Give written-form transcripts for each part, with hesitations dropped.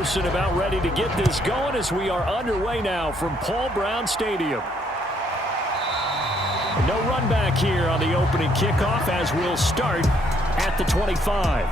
About ready to get this going as we are underway now from Paul Brown Stadium. No run back here on the opening kickoff as we'll start at the 25.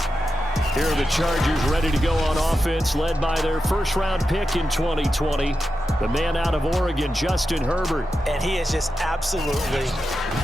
Here are the Chargers ready to go on offense, led by their first-round pick in 2020, the man out of Oregon, Justin Herbert. And he is just absolutely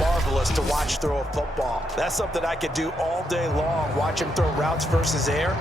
marvelous to watch throw a football. That's something I could do all day long, watch him throw routes versus air.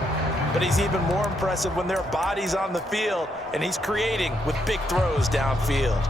But he's even more impressive when there are bodies on the field, and he's creating with big throws downfield.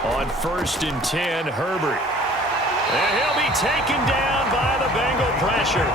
On 1st and 10, Herbert. And he'll be taken down by the Bengal pressure.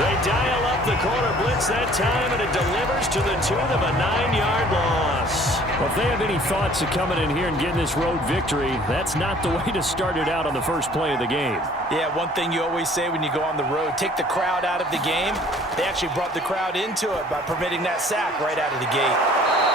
They dial up the corner blitz that time, and it delivers to the tune of a 9-yard loss. Well, if they have any thoughts of coming in here and getting this road victory, that's not the way to start it out on the first play of the game. Yeah, one thing you always say when you go on the road, take the crowd out of the game. They actually brought the crowd into it by permitting that sack right out of the gate.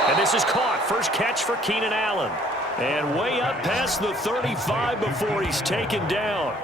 And this is caught. First catch for Keenan Allen. And way up past the 35 before he's taken down.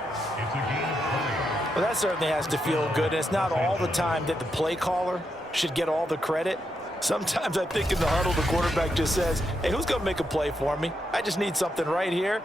Well, that certainly has to feel good. And it's not all the time that the play caller should get all the credit. Sometimes I think in the huddle, the quarterback just says, hey, who's going to make a play for me? I just need something right here.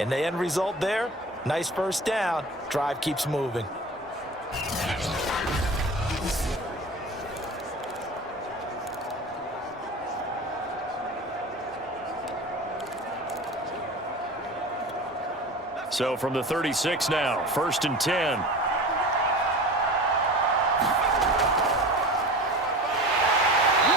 And the end result there, nice first down. Drive keeps moving. So from the 36 now, 1st and 10.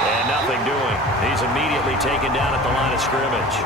And nothing doing. He's immediately taken down at the line of scrimmage.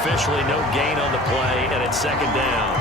Officially no gain on the play, and it's 2nd down.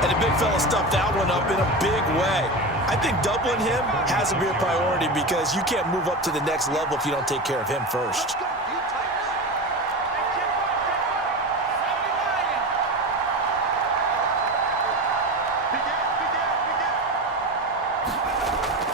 And the big fella stuffed that one up in a big way. I think doubling him has to be a priority because you can't move up to the next level if you don't take care of him first.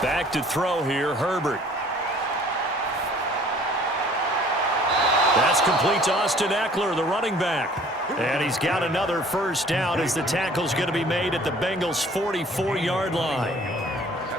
Back to throw here, Herbert. That's complete to Austin Eckler, the running back. And he's got another first down as the tackle's going to be made at the Bengals' 44-yard line.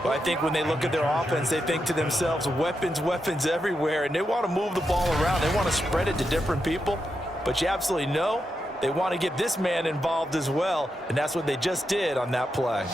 Well, I think when they look at their offense, they think to themselves, weapons, weapons everywhere, and they want to move the ball around. They want to spread it to different people. But you absolutely know they want to get this man involved as well, and that's what they just did on that play.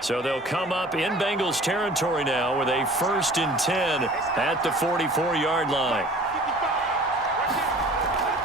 So they'll come up in Bengals territory now with a 1st and 10 at the 44-yard line.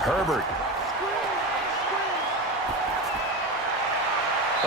Herbert.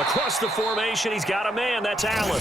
Across the formation, he's got a man. That's Allen.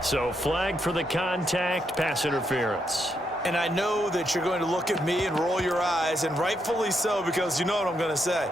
So flag for the contact, pass interference. And I know that you're going to look at me and roll your eyes, and rightfully so, because you know what I'm going to say.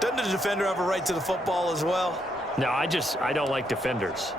Doesn't the defender have a right to the football as well? No, I don't like defenders.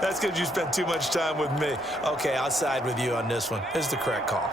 That's because you spent too much time with me. Okay, I'll side with you on this one. This is the correct call.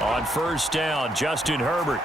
On 1st down, Justin Herbert.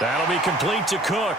That'll be complete to Cook.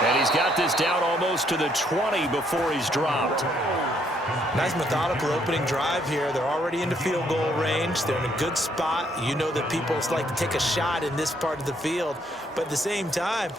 And he's got this down almost to the 20 before he's dropped. Nice methodical opening drive here. They're already into field goal range. They're in a good spot. You know that people like to take a shot in this part of the field. But at the same time,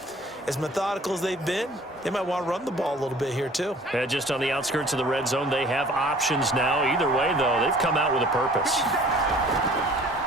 as methodical as they've been, they might want to run the ball a little bit here too. And just on the outskirts of the red zone, they have options now. Either way, though, they've come out with a purpose.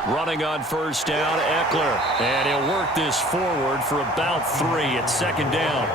Running on 1st down, Eckler. And he'll work this forward for about 3 at 2nd down.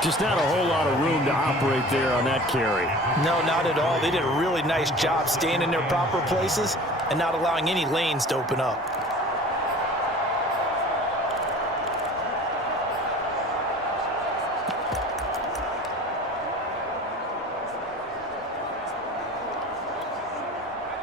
Just not a whole lot of room to operate there on that carry. No, not at all. They did a really nice job staying in their proper places and not allowing any lanes to open up.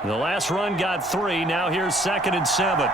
The last run got 3. Now here's 2nd and 7.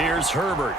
Here's Herbert.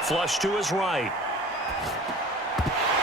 Flush to his right.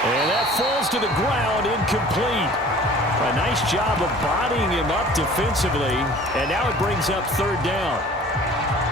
And that falls to the ground, incomplete. A nice job of bodying him up defensively, and now it brings up 3rd down.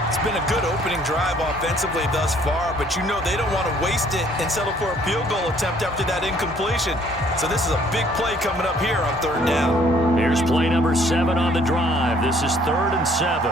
It's been a good opening drive offensively thus far, but you know they don't want to waste it and settle for a field goal attempt after that incompletion. So this is a big play coming up here on 3rd down. Here's play number 7 on the drive. This is 3rd and 7.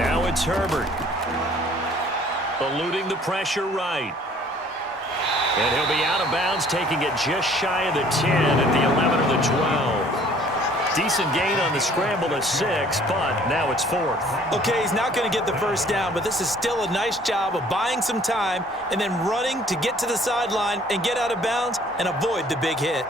Now it's Herbert. Eluding the pressure right. And he'll be out of bounds, taking it just shy of the 10 at the 11 or the 12. Decent gain on the scramble at 6, but now it's 4th. Okay, he's not going to get the first down, but this is still a nice job of buying some time and then running to get to the sideline and get out of bounds and avoid the big hit.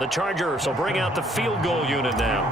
The Chargers will bring out the field goal unit now.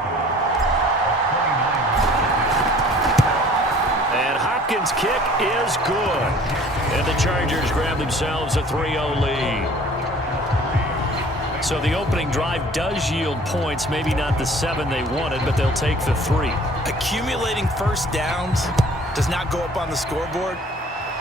And Hopkins' kick is good. And the Chargers grab themselves a 3-0 lead. So the opening drive does yield points, maybe not the 7 they wanted, but they'll take the 3. Accumulating first downs does not go up on the scoreboard,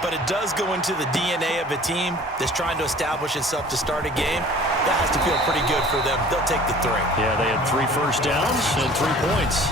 but it does go into the DNA of a team that's trying to establish itself to start a game. That has to feel pretty good for them. They'll take the 3. Yeah, they had 3 first downs and 3 points.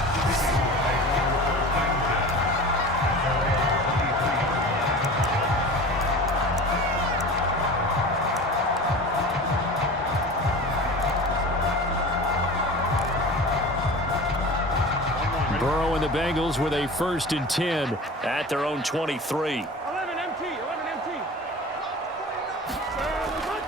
Burrow and the Bengals with a 1st and 10 at their own 23.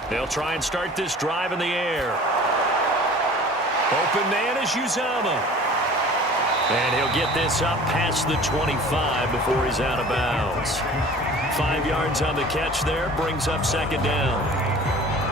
They'll try and start this drive in the air. Open man is Uzama. And he'll get this up past the 25 before he's out of bounds. 5 yards on the catch there, brings up 2nd down.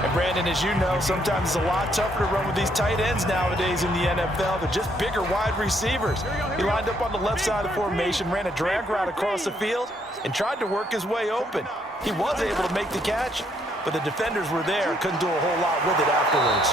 And Brandon, as you know, sometimes it's a lot tougher to run with these tight ends nowadays in the NFL. They're just bigger wide receivers. He lined up on the left side of the formation, ran a drag route across the field, and tried to work his way open. He was able to make the catch, but the defenders were there, couldn't do a whole lot with it afterwards.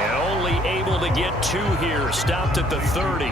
And only able to get 2 here, stopped at the 30.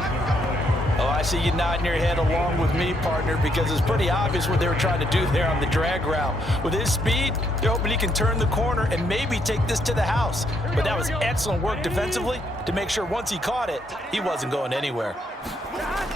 Oh, I see you nodding your head along with me, partner, because it's pretty obvious what they were trying to do there on the drag route. With his speed, they're hoping he can turn the corner and maybe take this to the house. But that was excellent work defensively to make sure once he caught it, he wasn't going anywhere.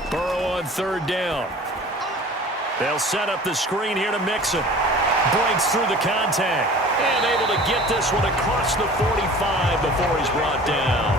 Burrow on 3rd down. They'll set up the screen here to Mixon. Breaks through the contact. And able to get this one across the 45 before he's brought down.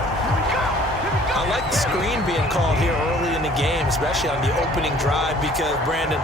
I like the screen being called here early in the game, especially on the opening drive, because, Brandon,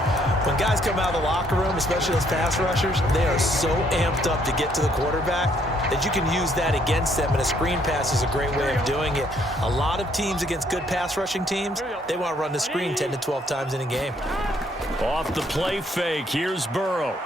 when guys come out of the locker room, especially those pass rushers, they are so amped up to get to the quarterback that you can use that against them, and a screen pass is a great way of doing it. A lot of teams against good pass rushing teams, they want to run the screen 10 to 12 times in a game. Off the play fake, here's Burrow.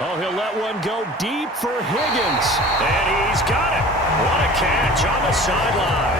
Oh, he'll let one go deep for Higgins. And he's got it. What a catch on the sideline.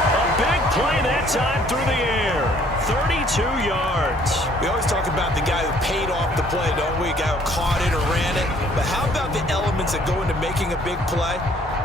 A big play that time through the air. 32 yards. We always talk about the guy who paid off the play, don't we? A guy who caught it or ran it. But how about the elements that go into making a big play?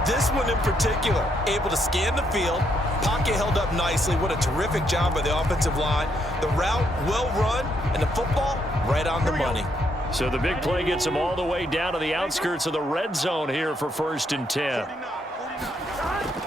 This one in particular, able to scan the field, pocket held up nicely. What a terrific job by the offensive line. The route well run, and the football right on the money. So the big play gets him all the way down to the outskirts of the red zone here for 1st and 10.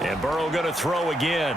And Burrow going to throw again.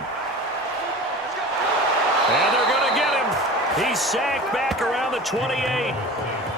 And they're going to get him. He's sacked back around the 28.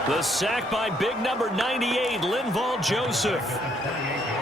The sack by big number 98, Linval Joseph.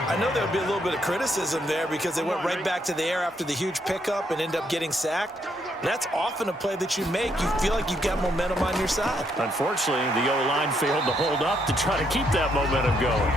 I know there would be a little bit of criticism there because they went right back to the air after the huge pickup and end up getting sacked. That's often a play that you make. You feel like you've got momentum on your side. Unfortunately, the O-line failed to hold up to try to keep that momentum going.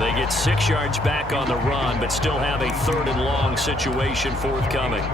They get 6 yards back on the run, but still have a 3rd and long situation forthcoming.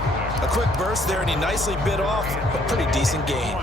A quick burst there, and he nicely bit off a pretty decent gain.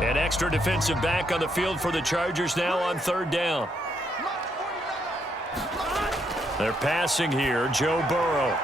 An extra defensive back on the field for the Chargers now on 3rd down. They're passing here, Joe Burrow.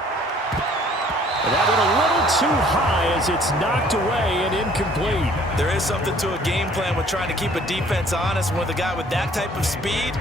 And that went a little too high as it's knocked away and incomplete. There is something to a game plan with trying to keep a defense honest. With a guy with that type of speed,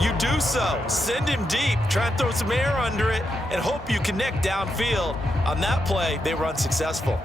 you do so. Send him deep, try and throw some air under it, and hope you connect downfield. On that play, they were unsuccessful.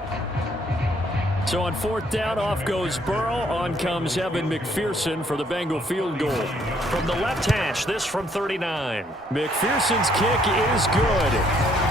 So on 4th down, off goes Burrow. On comes Evan McPherson for the Bengal field goal. From the left hash, this from 39. McPherson's kick is good.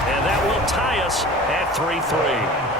And that will tie us at 3-3.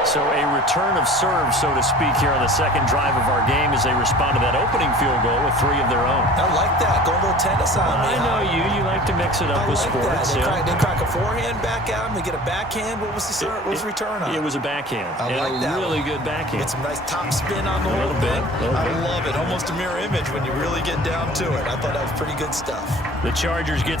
So a return of serve, so to speak, here on the 2nd drive of our game as they respond to that opening field goal with 3 of their own. I like that. Go a little tennis on me. I know you. You like to mix it up with sports. They crack a forehand back at him. They get a backhand. What was the return on? It was a backhand. I like that. Really good backhand. Get some nice top spin on the whole thing. I love it. Almost a mirror image when you really get down to it. I thought that was pretty good stuff. The Chargers get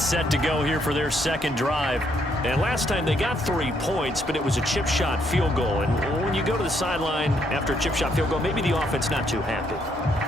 set to go here for their 2nd drive. And last time they got 3 points, but it was a chip shot field goal. And when you go to the sideline after a chip shot field goal, maybe the offense not too happy.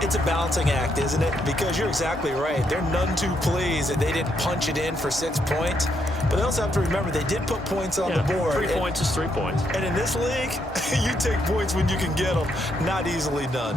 It's a balancing act, isn't it? Because you're exactly right. They're none too pleased that they didn't punch it in for 6 points. But they also have to remember they did put points on the board. 3 points is 3 points. And in this league, you take points when you can get them. Not easily done.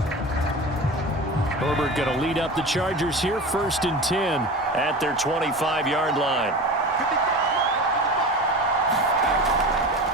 Herbert going to lead up the Chargers here, 1st and 10 at their 25-yard line.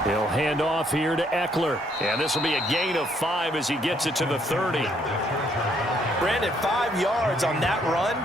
He'll hand off here to Eckler. And this will be a gain of 5 as he gets it to the 30. Brandon, 5 yards on that run.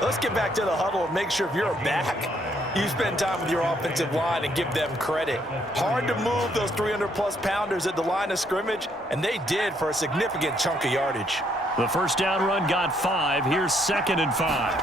Let's get back to the huddle and make sure if you're a back, you spend time with your offensive line and give them credit. Hard to move those 300-plus pounders at the line of scrimmage, and they did for a significant chunk of yardage. The 1st down run got 5. Here's 2nd and 5.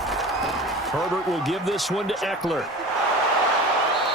Herbert will give this one to Eckler.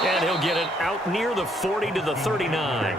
And he'll get it out near the 40 to the 39.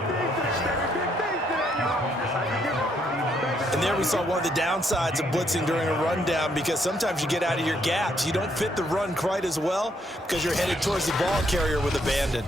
And there we saw one of the downsides of blitzing during a rundown, because sometimes you get out of your gaps. You don't fit the run quite as well because you're headed towards the ball carrier with abandon.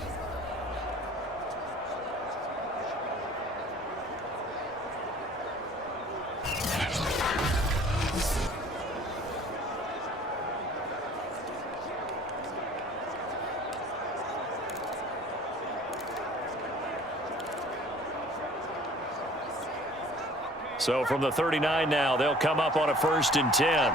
So from the 39 now, they'll come up on a 1st and 10.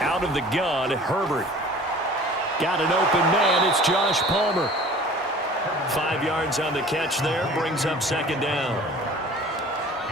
Out of the gun, Herbert. Got an open man. It's Josh Palmer. 5 yards on the catch there. Brings up 2nd down.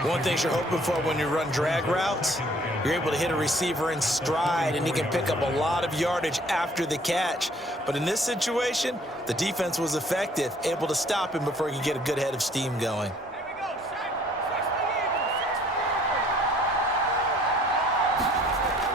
One thing you're hoping for when you run drag routes, you're able to hit a receiver in stride, and he can pick up a lot of yardage after the catch. But in this situation, the defense was effective, able to stop him before he could get a good head of steam going.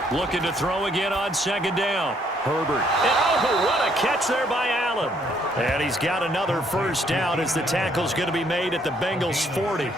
Looking to throw again on 2nd down. Herbert. And oh, what a catch there by Allen. And he's got another 1st down as the tackle's going to be made at the Bengals 40.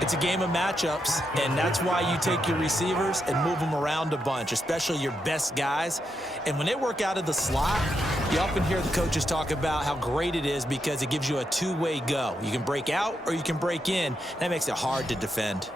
It's a game of matchups, and that's why you take your receivers and move them around a bunch, especially your best guys. And when they work out of the slot, you often hear the coaches talk about how great it is because it gives you a two-way go. You can break out or you can break in. That makes it hard to defend.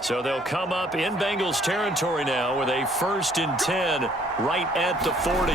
So they'll come up in Bengals territory now with a 1st and 10 right at the 40.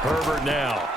Herbert now.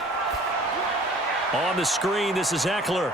On the screen, this is Eckler.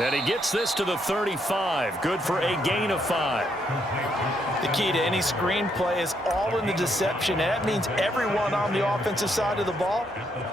And he gets this to the 35. Good for a gain of 5. The key to any screen play is all in the deception. And that means everyone on the offensive side of the ball.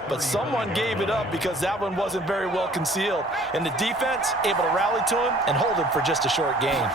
But someone gave it up because that one wasn't very well concealed. And the defense able to rally to him and hold him for just a short gain.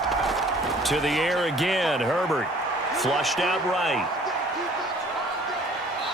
To the air again, Herbert. Flushed out right.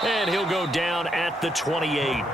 And he'll go down at the 28.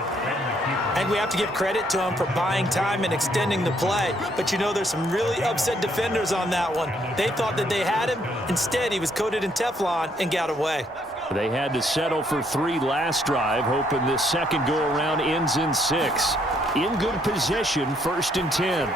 And we have to give credit to him for buying time and extending the play. But you know, there's some really upset defenders on that one. They thought that they had him. Instead, he was coated in Teflon and got away. They had to settle for 3 last drive, hoping this second go-around ends in 6. In good position, 1st and 10.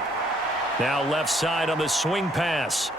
Now left side on the swing pass.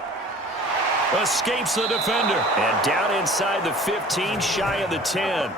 Escapes the defender. And down inside the 15, shy of the 10.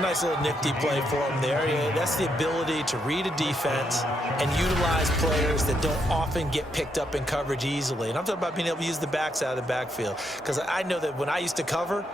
Nice little nifty play for him there. Yeah, that's the ability to read a defense and utilize players that don't often get picked up in coverage easily. And I'm talking about being able to use the backs out of the backfield. Because I know that when I used to cover,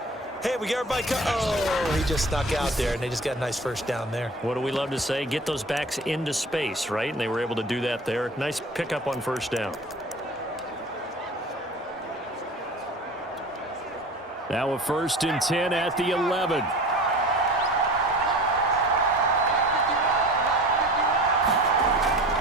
hey, we got everybody oh, he just snuck out there, and they just got a nice first down there. What do we love to say? Get those backs into space, right? And they were able to do that there. Nice pickup on first down. Now a 1st and 10 at the 11.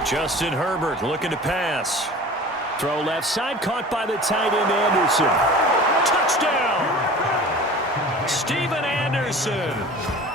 Justin Herbert looking to pass. Throw left side, caught by the tight end Anderson. Touchdown! Steven Anderson,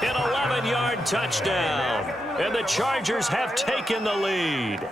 an 11-yard touchdown. And the Chargers have taken the lead.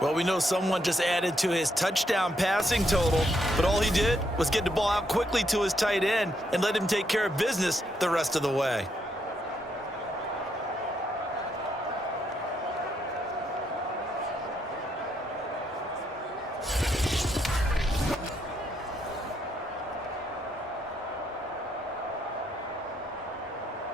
Well, we know someone just added to his touchdown passing total, but all he did was get the ball out quickly to his tight end and let him take care of business the rest of the way.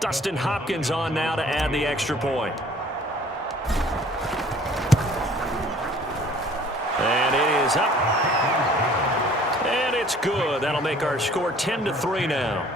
Dustin Hopkins on now to add the extra point. And it is up. And it's good. That'll make our score 10-3 now.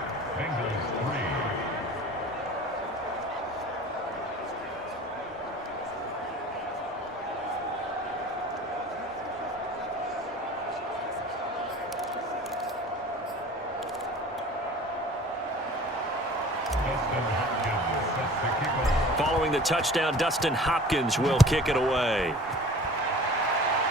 Following the touchdown, Dustin Hopkins will kick it away.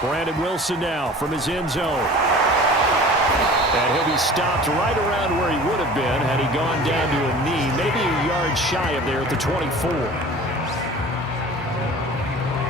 Brandon Wilson now from his end zone. And he'll be stopped right around where he would have been had he gone down to a knee, maybe a yard shy of there at the 24.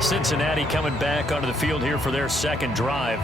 Cincinnati coming back onto the field here for their second drive.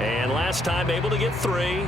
And last time able to get 3.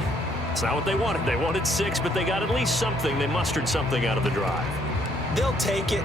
It's not what they wanted. They wanted 6, but they got at least something. They mustered something out of the drive. They'll take it.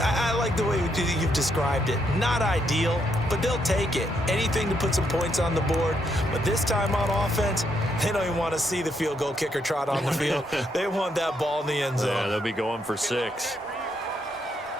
I like the way you've described it. Not ideal, but they'll take it. Anything to put some points on the board. But this time on offense, they don't even want to see the field goal kicker trot on the field. They want that ball in the end zone. Yeah, they'll be going for 6.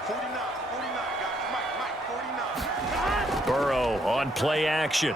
49, Mike, 49. Burrow on play action.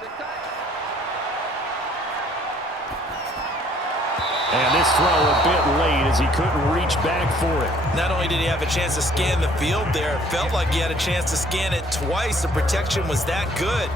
And this throw a bit late as he couldn't reach back for it. Not only did he have a chance to scan the field there, it felt like he had a chance to scan it twice. The protection was that good.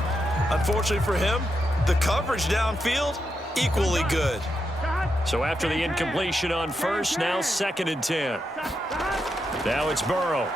Unfortunately for him, the coverage downfield, equally good. So after the incompletion on first, now 2nd and 10. Now it's Burrow.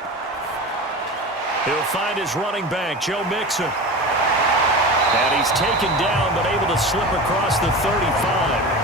He'll find his running back, Joe Mixon. And he's taken down, but able to slip across the 35.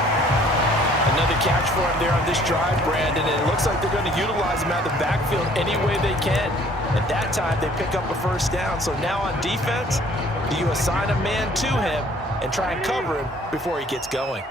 Another catch for him there on this drive, Brandon, and it looks like they're going to utilize him out of the backfield any way they can. At that time, they pick up a first down. So now on defense, do you assign a man to him and try and cover him before he gets going?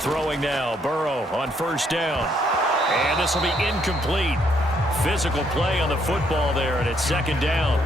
Throwing now, Burrow on first down. And this will be incomplete. Physical play on the football there, and it's 2nd down.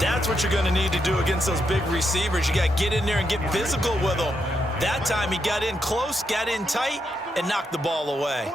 That's what you're going to need to do against those big receivers. You got to get in there and get physical with them. That time he got in close, got in tight, and knocked the ball away.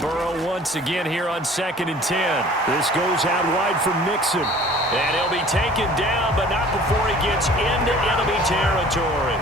Burrow once again here on 2nd and 10. This goes out wide for Mixon. And he'll be taken down, but not before he gets into enemy territory.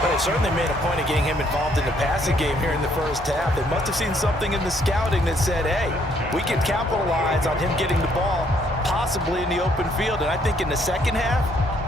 But they certainly made a point of getting him involved in the passing game here in the first half. They must have seen something in the scouting that said, hey, we can capitalize on him getting the ball, possibly in the open field. And I think in the second half,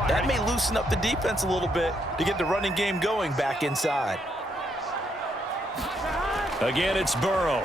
that may loosen up the defense a little bit to get the running game going back inside. Again, it's Burrow.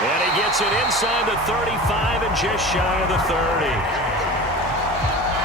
And he gets it inside the 35 and just shy of the 30.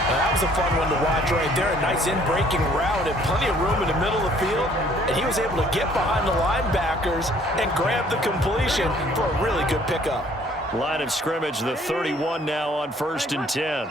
Well, that was a fun one to watch right there. A nice in-breaking route and plenty of room in the middle of the field. And he was able to get behind the linebackers and grab the completion for a really good pickup. Line of scrimmage, the 31 now on 1st and 10.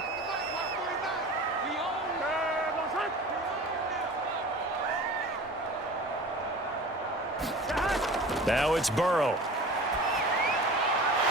Now it's Burrow.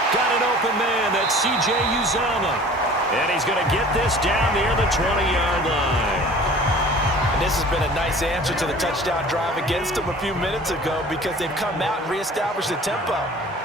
Got an open man. That's C.J. Uzomah. And he's going to get this down near the 20-yard line. And this has been a nice answer to the touchdown drive against them a few minutes ago because they've come out and reestablished the tempo.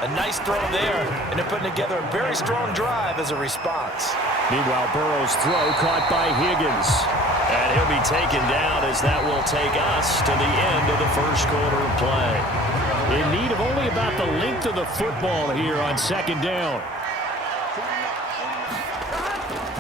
A nice throw there, and they're putting together a very strong drive as a response. Meanwhile, Burrow's throw caught by Higgins. And he'll be taken down as that will take us to the end of the first quarter of play. In need of only about the length of the football here on 2nd down.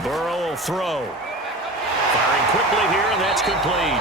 Burrow will throw. Firing quickly here, and that's complete.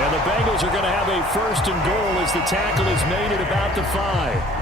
And the Bengals are going to have a 1st and goal as the tackle is made at about the 5.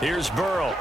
Here's Burrow.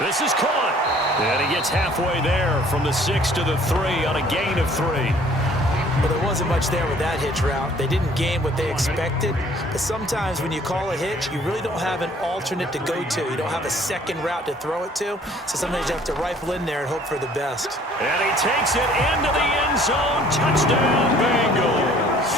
This is caught. And he gets halfway there from the 6 to the 3 on a gain of 3. Well, there wasn't much there with that hitch route. They didn't gain what they expected. But sometimes when you call a hitch, you really don't have an alternate to go to. You don't have a second route to throw it to. So sometimes you have to rifle in there and hope for the best. And he takes it into the end zone. Touchdown, Bengals.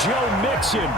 Joe Mixon,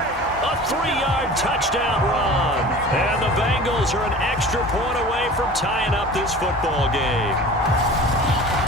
a 3-yard touchdown run. And the Bengals are an extra point away from tying up this football game.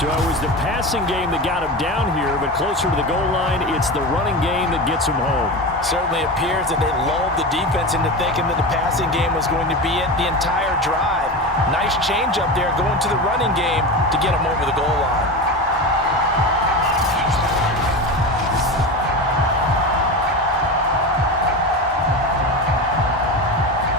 So it was the passing game that got him down here, but closer to the goal line, it's the running game that gets him home. Certainly appears that they lulled the defense into thinking that the passing game was going to be it the entire drive. Nice change up there going to the running game to get him over the goal line.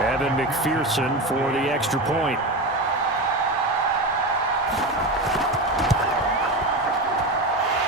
Evan McPherson for the extra point.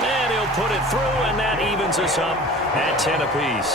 And he'll put it through, and that evens us up at 10 apiece.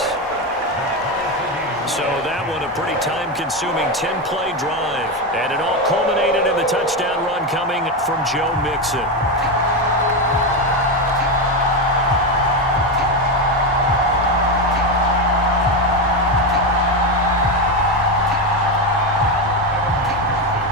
So that one a pretty time-consuming 10-play drive. And it all culminated in the touchdown run coming from Joe Mixon.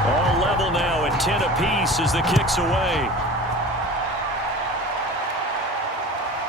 All level now at 10 apiece as the kick's away.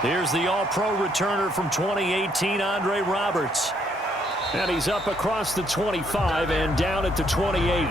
Here's the All-Pro returner from 2018, Andre Roberts. And he's up across the 25 and down at the 28.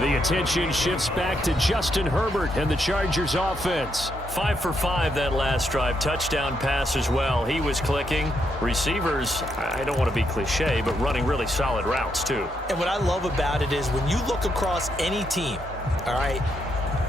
The attention shifts back to Justin Herbert and the Chargers offense. 5 for 5 that last drive. Touchdown pass as well. He was clicking. Receivers, I don't want to be cliche, but running really solid routes too. And what I love about it is when you look across any team, all right,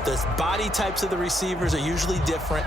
the body types of the receivers are usually different.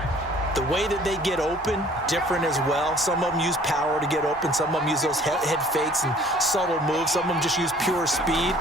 The way that they get open, different as well. Some of them use power to get open. Some of them use those head fakes and subtle moves. Some of them just use pure speed.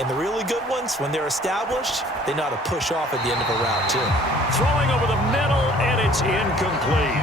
And the really good ones, when they're established, they know how to push off at the end of a route, too. Throwing over the middle, and it's incomplete.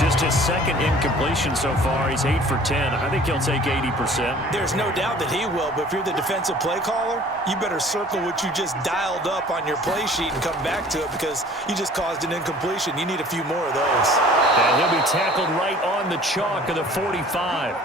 Just his second incompletion so far. He's 8 for 10. I think he'll take 80%. There's no doubt that he will, but if you're the defensive play caller, you better circle what you just dialed up on your play sheet and come back to it because you just caused an incompletion. You need a few more of those. And he'll be tackled right on the chalk of the 45.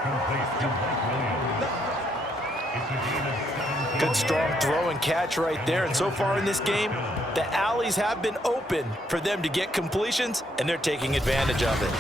Good, strong throw and catch right there. And so far in this game, The alleys have been open for them to get completions, and they're taking advantage of it.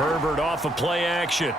Herbert off of play action.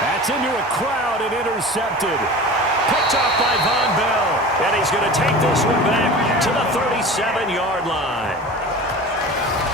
That's into a crowd and intercepted. Picked off by Von Bell. And he's going to take this one back to the 37-yard line.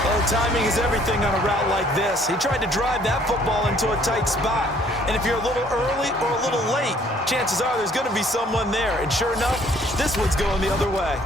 Well, timing is everything on a route like this. He tried to drive that football into a tight spot. And if you're a little early or a little late, chances are there's going to be someone there. And sure enough, this one's going the other way.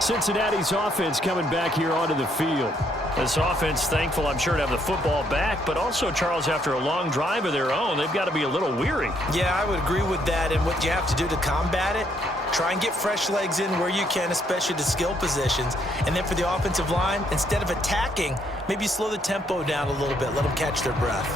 Cincinnati's offense coming back here onto the field. This offense thankful, I'm sure, to have the football back, but also, Charles, after a long drive of their own, they've got to be a little weary. Yeah, I would agree with that, and what you have to do to combat it, try and get fresh legs in where you can, especially to skill positions. And then for the offensive line, instead of attacking, maybe slow the tempo down a little bit, let them catch their breath.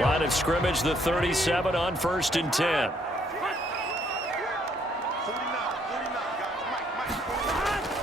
Line of scrimmage, the 37 on 1st and 10.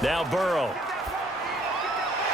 Now Burrow.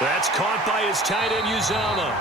That's caught by his tight end, Uzama.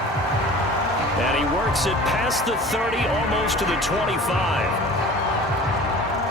And he works it past the 30, almost to the 25.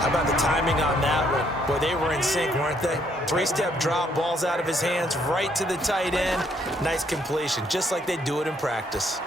How about the timing on that one? Boy, they were in sync, weren't they? Three-step drop, balls out of his hands, right to the tight end. Nice completion, just like they do it in practice.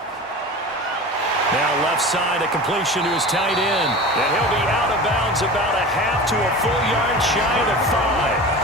Now left side, a completion to his tight end. And he'll be out of bounds about a half to a full yard shy of the 5.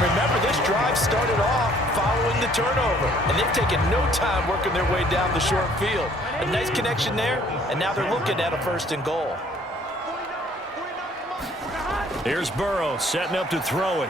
Remember, this drive started off following the turnover, and they've taken no time working their way down the short field. A nice connection there, and now they're looking at a 1st and goal. Here's Burrow setting up to throw it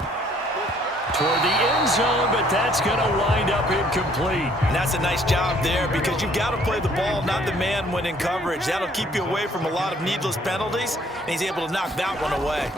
toward the end zone, but that's going to wind up incomplete. And that's a nice job there because you've got to play the ball, not the man when in coverage. That'll keep you away from a lot of needless penalties, and he's able to knock that one away.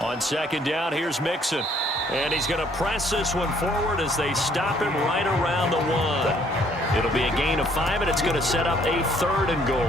On 2nd down, here's Mixon. And he's going to press this one forward as they stop him right around the 1. It'll be a gain of 5, and it's going to set up a 3rd and goal.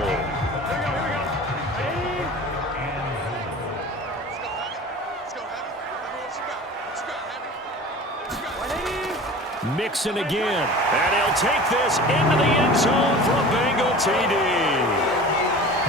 Mixon again. And he'll take this into the end zone for a Bengal TD.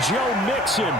Joe Mixon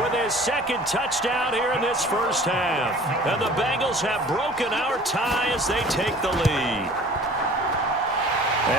with his 2nd touchdown here in this 1st half. And the Bengals have broken our tie as they take the lead.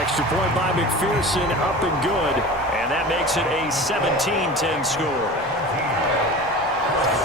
Extra point by McPherson, up and good. And that makes it a 17-10 score.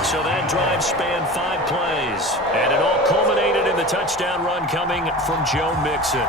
So that drive spanned 5 plays. And it all culminated in the touchdown run coming from Joe Mixon.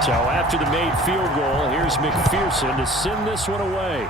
So after the made field goal, here's McPherson to send this one away.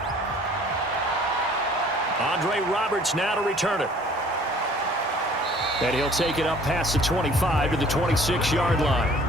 Andre Roberts now to return it. And he'll take it up past the 25 to the 26-yard line.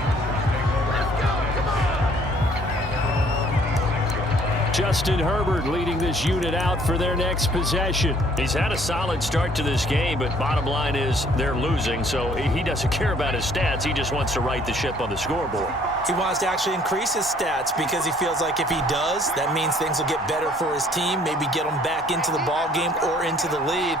Justin Herbert leading this unit out for their next possession. He's had a solid start to this game, but bottom line is they're losing, so he doesn't care about his stats. He just wants to right the ship on the scoreboard. He wants to actually increase his stats because he feels like if he does, that means things will get better for his team, maybe get them back into the ball game or into the lead.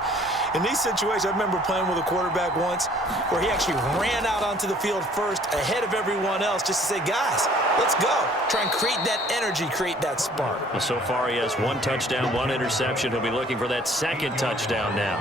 In these situations, I remember playing with a quarterback once where he actually ran out onto the field first ahead of everyone else just to say, guys, let's go. Try and create that energy, create that spark. Well, so far he has 1 touchdown, 1 interception. He'll be looking for that 2nd touchdown now.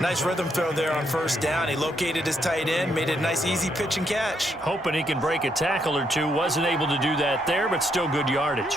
Nice rhythm throw there on 1st down. He located his tight end, made it a nice easy pitch and catch. Hoping he can break a tackle or two. Wasn't able to do that there, but still good yardage.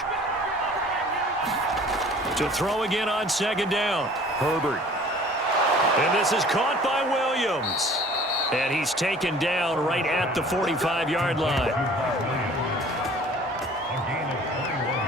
To throw again on 2nd down. Herbert. And this is caught by Williams. And he's taken down right at the 45-yard line.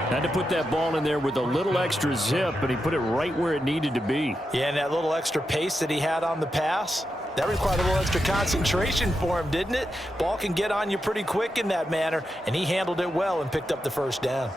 Had to put that ball in there with a little extra zip, and he put it right where it needed to be. Yeah, and that little extra pace that he had on the pass, that required a little extra concentration for him, didn't it? Ball can get on you pretty quick in that manner, and he handled it well and picked up the 1st down.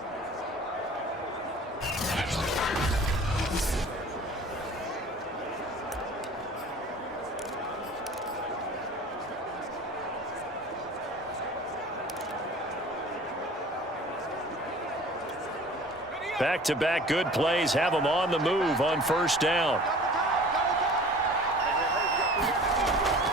Back-to-back good plays have them on the move on first down.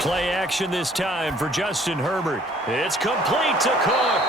Play action this time for Justin Herbert. It's complete to Cook.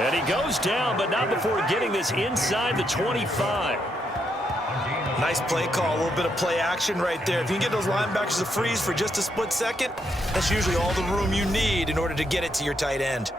And he goes down, but not before getting this inside the 25. Nice play call, a little bit of play action right there. If you can get those linebackers to freeze for just a split second, that's usually all the room you need in order to get it to your tight end.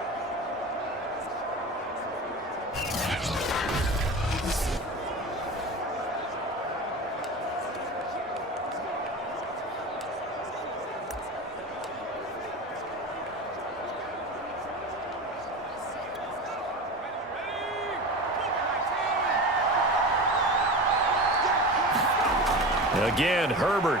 Again, Herbert.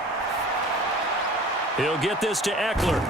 He'll get this to Eckler.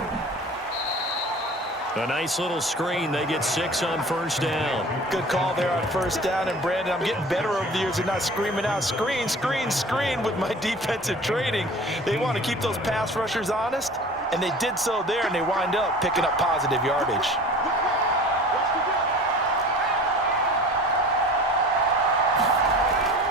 A nice little screen. They get 6 on first down. Good call there on first down. And, Brandon, I'm getting better over the years and not screaming out, screen, screen, screen with my defensive training. They want to keep those pass rushers honest, and they did so there, and they wind up picking up positive yardage.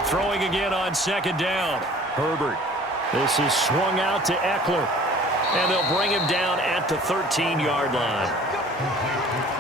Throwing again on second down. Herbert. This is swung out to Eckler. And they'll bring him down at the 13-yard line.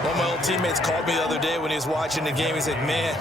One of my old teammates called me the other day when he was watching the game. He's like, man,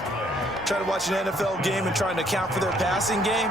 trying to watch an NFL game and trying to account for their passing game,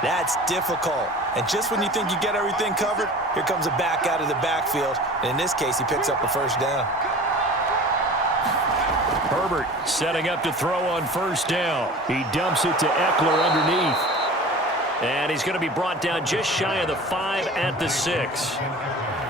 that's difficult. And just when you think you get everything covered, here comes a back out of the backfield. And in this case, he picks up a first down. Herbert setting up to throw on first down. He dumps it to Eckler underneath. And he's going to be brought down just shy of the 5 at the 6.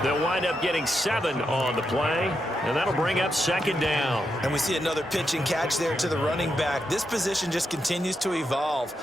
They'll wind up getting 7 on the play, and that'll bring up second down. And we see another pitch and catch there to the running back. This position just continues to evolve.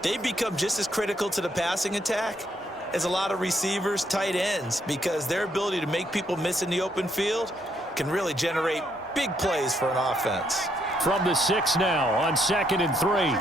They become just as critical to the passing attack as a lot of receivers, tight ends, because their ability to make people miss in the open field can really generate big plays for an offense. From the 6 now on 2nd and 3.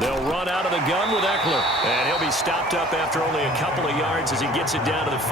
They'll run out of the gun with Eckler. And he'll be stopped up after only a couple of yards as he gets it down to the 5.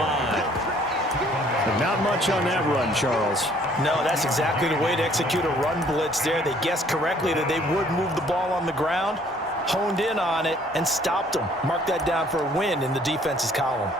But not much on that run, Charles. No, that's exactly the way to execute a run blitz there. They guessed correctly that they would move the ball on the ground, honed in on it, and stopped them. Mark that down for a win in the defense's column.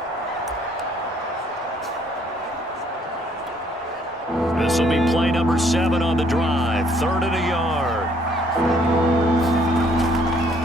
This will be play number 7 on the drive. 3rd and a yard.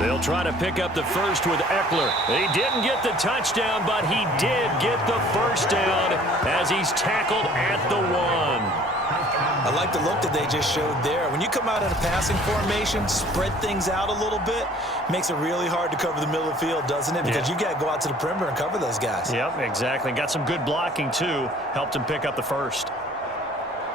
They'll try to pick up the first with Eckler. He didn't get the touchdown, but he did get the first down as he's tackled at the 1. I like the look that they just showed there. When you come out in a passing formation, spread things out a little bit, makes it really hard to cover the middle of the field, doesn't it? Because you got to go out to the perimeter and cover those guys. Yep, exactly. Got some good blocking, too. Helped him pick up the first.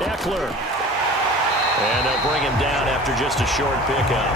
Eckler. And they'll bring him down after just a short pickup.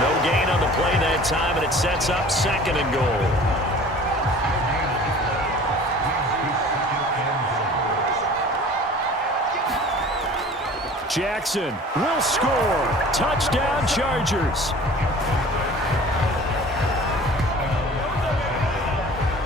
No gain on the play that time, and it sets up 2nd and goal. Jackson will score. Touchdown, Chargers.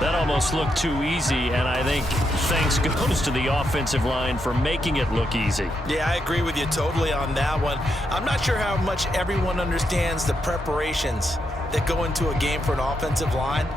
That almost looked too easy, and I think thanks goes to the offensive line for making it look easy. Yeah, I agree with you totally on that one. I'm not sure how much everyone understands the preparations that go into a game for an offensive line,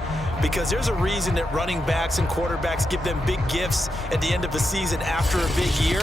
because there's a reason that running backs and quarterbacks give them big gifts at the end of a season after a big year.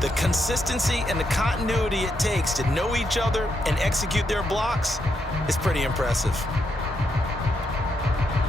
The consistency and the continuity it takes to know each other and execute their blocks is pretty impressive.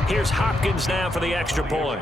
Here's Hopkins now for the extra point.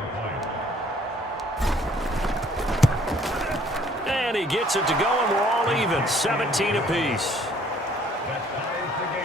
And he gets it to go, and we're all even. 17 apiece.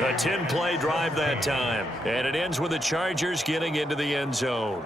A 10-play drive that time. And it ends with the Chargers getting into the end zone.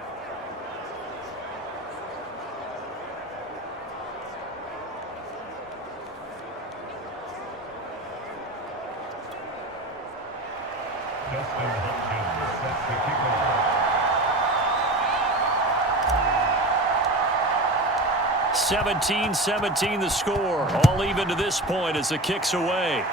"17-17 the score. All even to this point as the kick's away.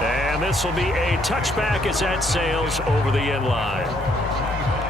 And this will be a touchback as that sails over the end line.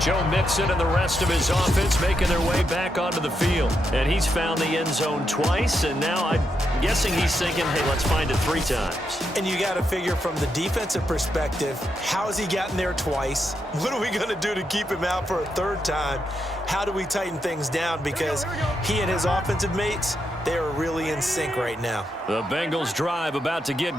Joe Mixon and the rest of his offense making their way back onto the field. And he's found the end zone twice, and now I'm guessing he's thinking, hey, let's find it 3 times. And you got to figure from the defensive perspective, how's he gotten there twice? What are we going to do to keep him out for a 3rd time? How do we tighten things down? Because he and his offensive mates, they are really in sync right now. The Bengals drive about to get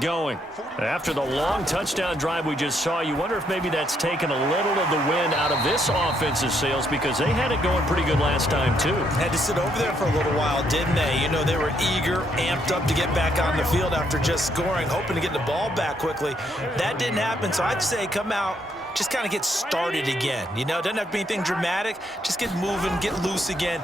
going. After the long touchdown drive we just saw, you wonder if maybe that's taken a little of the wind out of this offensive sails, because they had it going pretty good last time too. Had to sit over there for a little while, didn't they? You know, they were eager, amped up to get back on the field after just scoring, hoping to get the ball back quickly. That didn't happen, so I'd say come out, just kind of get started again. You know, it doesn't have to be anything dramatic. Just get moving, get loose again,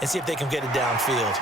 and see if they can get it downfield.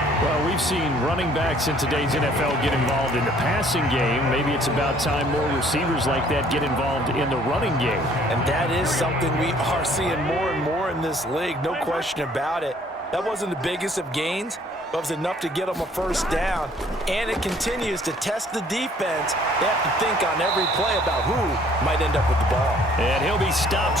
Well, we've seen running backs in today's NFL get involved in the passing game. Maybe it's about time more receivers like that get involved in the running game. And that is something we are seeing more and more in this league, no question about it. That wasn't the biggest of gains, but it was enough to get them a 1st down. And it continues to test the defense. They have to think on every play about who might end up with the ball. And he'll be stopped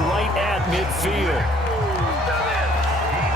right at midfield.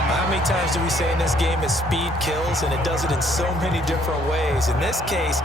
How many times do we say in this game that speed kills, and it does it in so many different ways? In this case,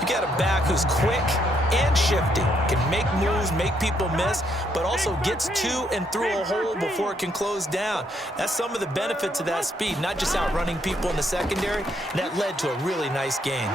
you got a back who's quick and shifty, can make moves, make people miss, but also gets to and through a hole before it can close down. That's some of the benefits of that speed, not just outrunning people in the secondary, and that led to a really nice gain.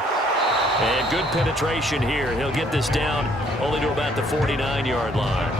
And good penetration here. He'll get this down only to about the 49-yard line.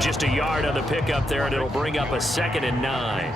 Just a yard on the pickup there, and it'll bring up a 2nd and 9.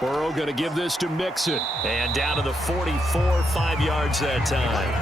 Burrow going to give this to Mixon. And down to the 44, 5 yards that time.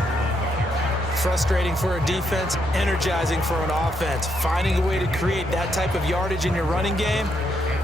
Frustrating for a defense, energizing for an offense. Finding a way to create that type of yardage in your running game,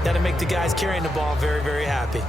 that'll make the guys carrying the ball very, very happy.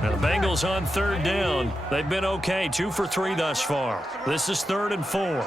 Now the Bengals on 3rd down. They've been okay, 2 for 3 thus far. This is 3rd and 4.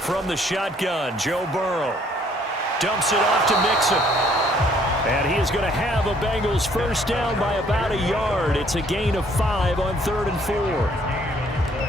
From the shotgun, Joe Burrow dumps it off to Mixon. And he is going to have a Bengals 1st down by about a yard. It's a gain of 5 on 3rd and 4.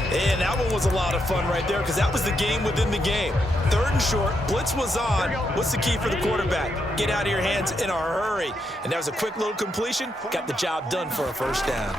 And that one was a lot of fun right there, because that was the game within the game. 3rd and short, blitz was on. What's the key for the quarterback? Get out of your hands in a hurry. And that was a quick little completion. Got the job done for a 1st down.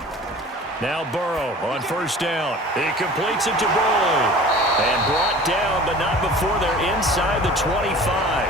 Now Burrow on 1st down. He completes it to Boyd. And brought down, but not before they're inside the 25.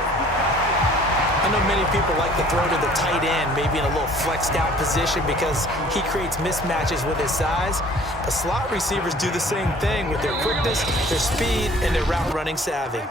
I know many people like to throw to the tight end, maybe in a little flexed out position, because he creates mismatches with his size. But slot receivers do the same thing with their quickness, their speed, and their route running savvy.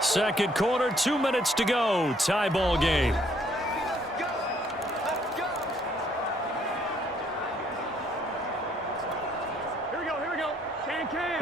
2nd quarter, 2 minutes to go. Tie ball game.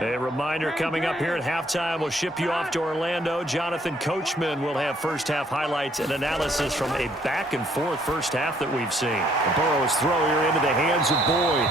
A reminder coming up here at halftime. We'll ship you off to Orlando. Jonathan Coachman will have first-half highlights and analysis from a back-and-forth first half that we've seen. Burrow's throw here into the hands of Boyd.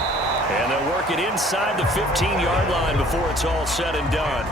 And they'll work it inside the 15-yard line before it's all said and done.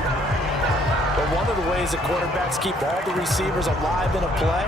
But one of the ways that quarterbacks keep all the receivers alive in a play,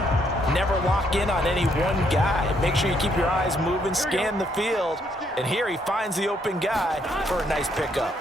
never lock in on any one guy. Make sure you keep your eyes moving, scan the field. And here he finds the open guy for a nice pickup.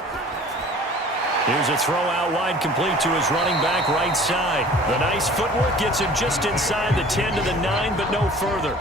Here's a throw out wide, complete to his running back right side. The nice footwork gets him just inside the 10 to the 9, but no further.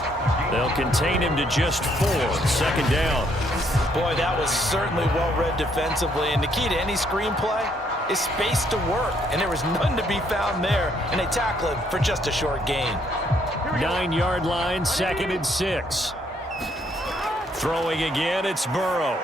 They'll contain him to just 4. 2nd down. Boy, that was certainly well-read defensively. And the key to any screenplay is space to work. And there was none to be found there. And they tackle him for just a short gain. 9-yard line, 2nd and 6. Throwing again, it's Burrow.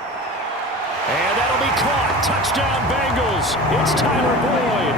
And that'll be caught. Touchdown, Bengals. It's Tyler Boyd.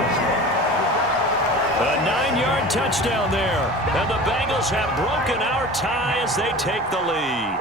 A 9-yard touchdown there. And the Bengals have broken our tie as they take the lead.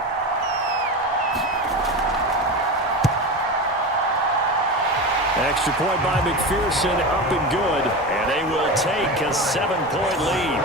Extra point by McPherson, up and good. And they will take a 7-point lead.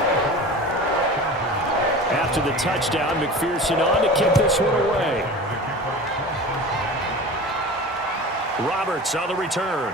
After the touchdown, McPherson on to kick this one away. Roberts on the return.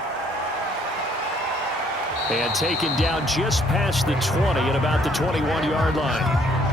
And taken down just past the 20 at about the 21-yard line.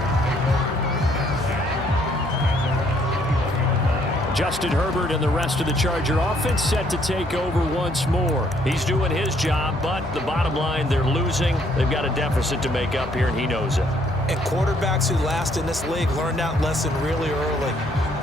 Justin Herbert and the rest of the Charger offense set to take over once more. He's doing his job, but the bottom line, they're losing. They've got a deficit to make up here, and he knows it. And quarterbacks who last in this league learned that lesson really early.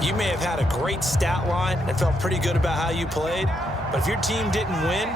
You may have had a great stat line and felt pretty good about how you played, but if your team didn't win,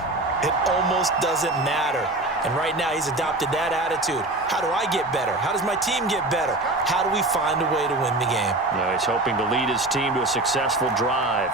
it almost doesn't matter. And right now, he's adopted that attitude. How do I get better? How does my team get better? How do we find a way to win the game? Now he's hoping to lead his team to a successful drive.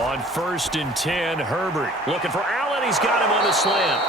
On 1st and 10, Herbert looking for Allen. He's got him on the slant.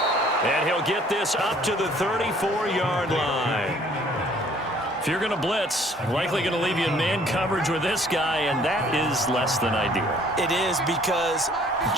And he'll get this up to the 34-yard line. If you're going to blitz, likely going to leave you in man coverage with this guy, and that is less than ideal. It is, because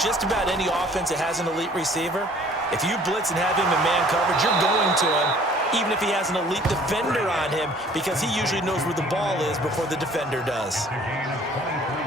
just about any offense that has an elite receiver, if you blitz and have him in man coverage, you're going to him, even if he has an elite defender on him, because he usually knows where the ball is before the defender does.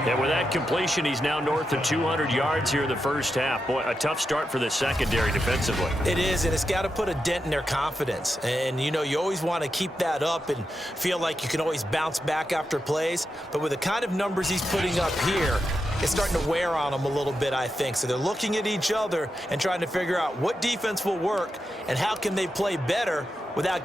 And with that completion, he's now north of 200 yards here in the first half. Boy, a tough start for the secondary defensively. It is, and it's got to put a dent in their confidence. And, you know, you always want to keep that up and feel like you can always bounce back after plays. But with the kind of numbers he's putting up here, it's starting to wear on them a little bit, I think. So they're looking at each other and trying to figure out what defense will work and how can they play better without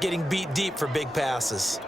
getting beat deep for big passes.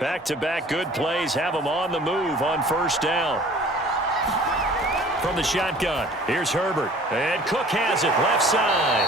Back-to-back good plays have him on the move on 1st down. From the shotgun, here's Herbert. And Cook has it, left side.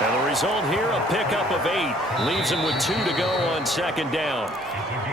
And the result here, a pickup of 8. Leaves him with 2 to go on 2nd down.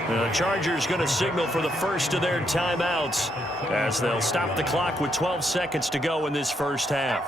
The Chargers going to signal for the first of their timeouts as they'll stop the clock with 12 seconds to go in this first half.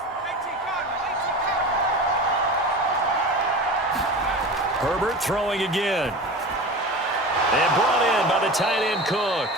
Herbert throwing again. And brought in by the tight end Cook.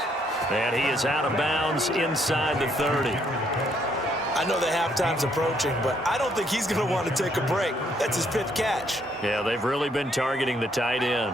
And he is out of bounds inside the 30. I know the halftime's approaching, but I don't think he's going to want to take a break. That's his 5th catch. Yeah, they've really been targeting the tight end.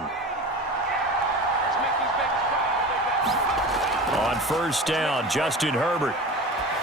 On 1st down, Justin Herbert.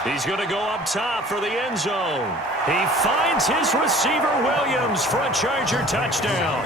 He's going to go up top for the end zone. He finds his receiver, Williams, for a Charger touchdown.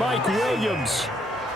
Mike Williams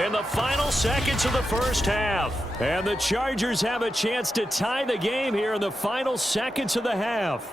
in the final seconds of the first half. And the Chargers have a chance to tie the game here in the final seconds of the half.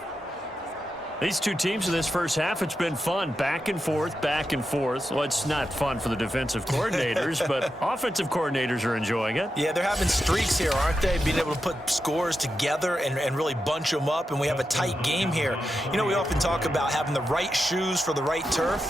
These two teams in this first half, it's been fun. Back and forth, back and forth. Well, it's not fun for the defensive coordinators, but offensive coordinators are enjoying it. Yeah, they're having streaks here, aren't they? Being able to put scores together and really bunch them up, and we have a tight game here. You know, we often talk about having the right shoes for the right turf.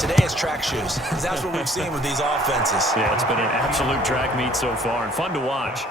Today is track shoes. That's what we've seen with these offenses. Yeah, it's been an absolute track meet so far and fun to watch.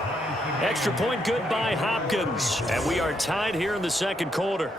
Extra point good by Hopkins, and we are tied here in the second quarter.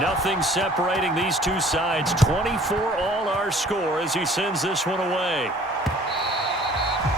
Nothing separating these two sides. 24 all our score as he sends this one away.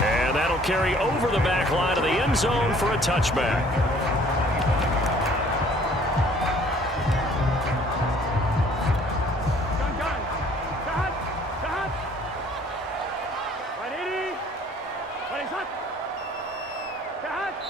And that'll carry over the back line of the end zone for a touchback.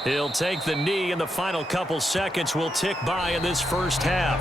He'll take the knee, and the final couple seconds will tick by in this first half.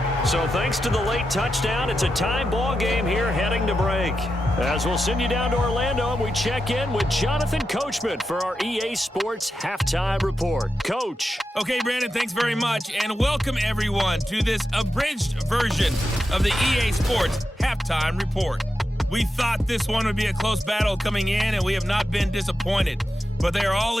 So thanks to the late touchdown, it's a tie ball game here heading to break. As we'll send you down to Orlando, and we check in with Jonathan Coachman for our EA Sports Halftime Report. Coach. Okay, Brandon, thanks very much, and welcome everyone to this abridged version of the EA Sports Halftime Report. We thought this one would be a close battle coming in, and we have not been disappointed. But they are all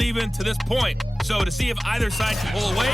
even to this point. So to see if either side can pull away,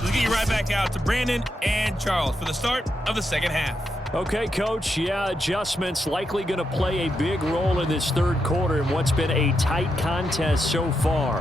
let's get you right back out to Brandon and Charles for the start of the second half. Okay, Coach. Yeah, adjustments likely going to play a big role in this third quarter in what's been a tight contest so far.